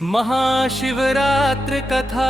महाशिवरात्र कथा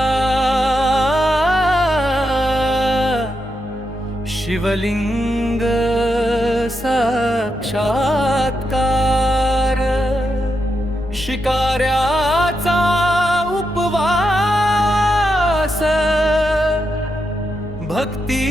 शिवलिंग साक्षात्कार शिकाऱ्याचा उपवास भक्ती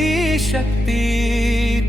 शक्ती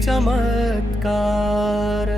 चमत्कार।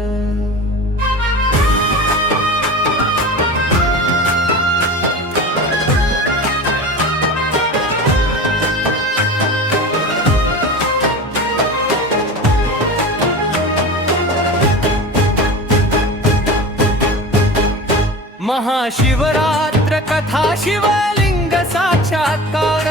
महाशिवरात्र कथा शिवलिंग साक्षात्कार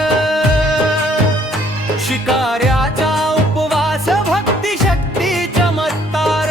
शिकाऱ्याचा उपवास भक्ती शक्ती चमत्कार।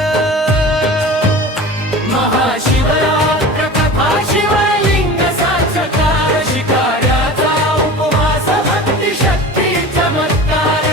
महाशिवरात्र कथा शिवलिंग साक्षात्कार शिकाऱ्याचा उपवास भक्ती शक्ती चमत्कार।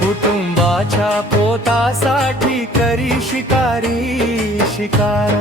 कुटुंबाच्या पोटासाठी करी शिकारी शिकार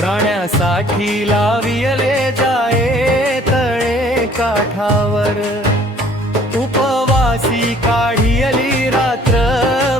प्राण्यासाठी लाविले जाये तळे काठावर उपवासी काढियली रात्र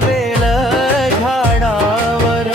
बेल झाडावर।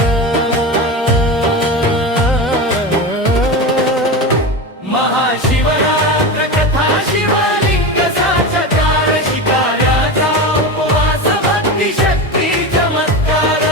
महाशिवरात्र कथा शिवलिंग साक्षात्कार शिकाऱ्याचा उपवास भक्ती शक्ती चमत्कार।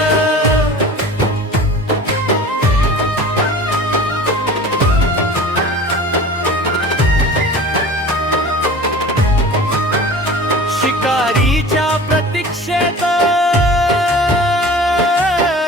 शिकारीच्या प्रतीक्षेत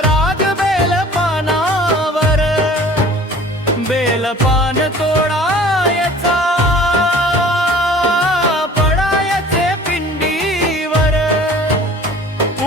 राग बेलपानावर बेलपान तोडायचा पडायचे पिंडीवर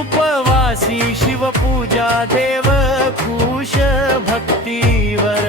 उपवासी शिवपूजा देव खुश भक्तीवर।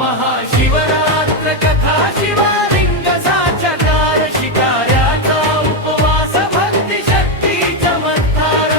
महाशिवरात्र कथा शिवलिंग साक्षात्कार शिकाऱ्याचा उपवास भक्ती शक्ती चमत्कार।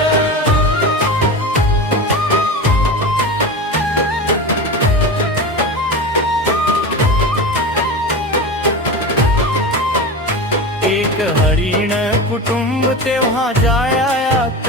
एक हरिण कुटुंब तेव्हा जाळ्यात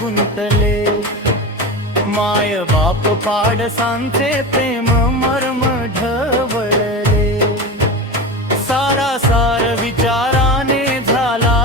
गुंतले माय बाप पाडसांचे प्रेम मर्म ढवळले सारा सार विचाराने झाला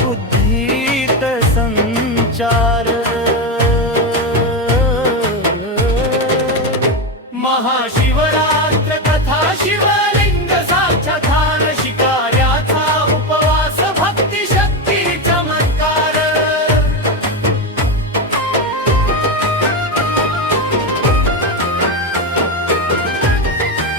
बुद्धीत संचार। महाशिवरात्र कथा शिवलिंग साक्षात्कार शिकाऱ्याचा उपवास भक्ती शक्ती चमत्कार।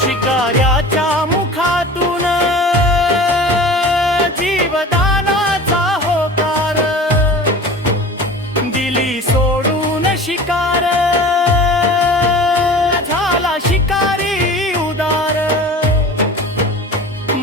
शिकाऱ्याच्या मुखातून जीवदानाचा होकार दिली सोडून शिकार झाला शिकारी उदार।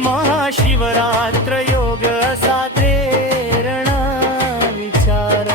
महाशिवरात्र योग असा प्रेरण विचार।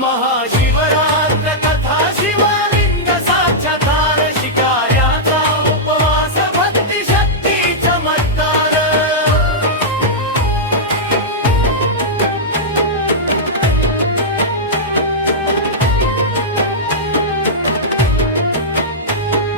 महाशिवरात्र कथा शिवलिंग साक्षात्कार शिकाऱ्याचा उपवास भक्ती शक्ती चमत्कार।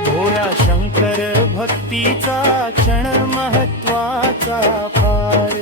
भोळा शंकर भक्तीचा क्षण महत्वाचा फार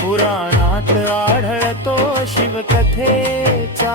पुराणात आढळतो शिवकथेचा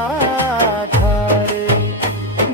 आधार।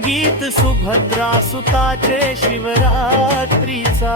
गीत सुभद्रा सुताचे शिवरात्रीचा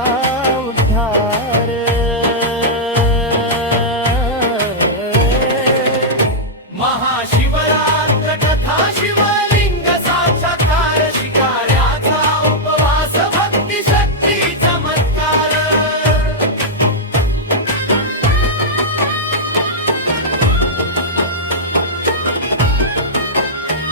उद्धार।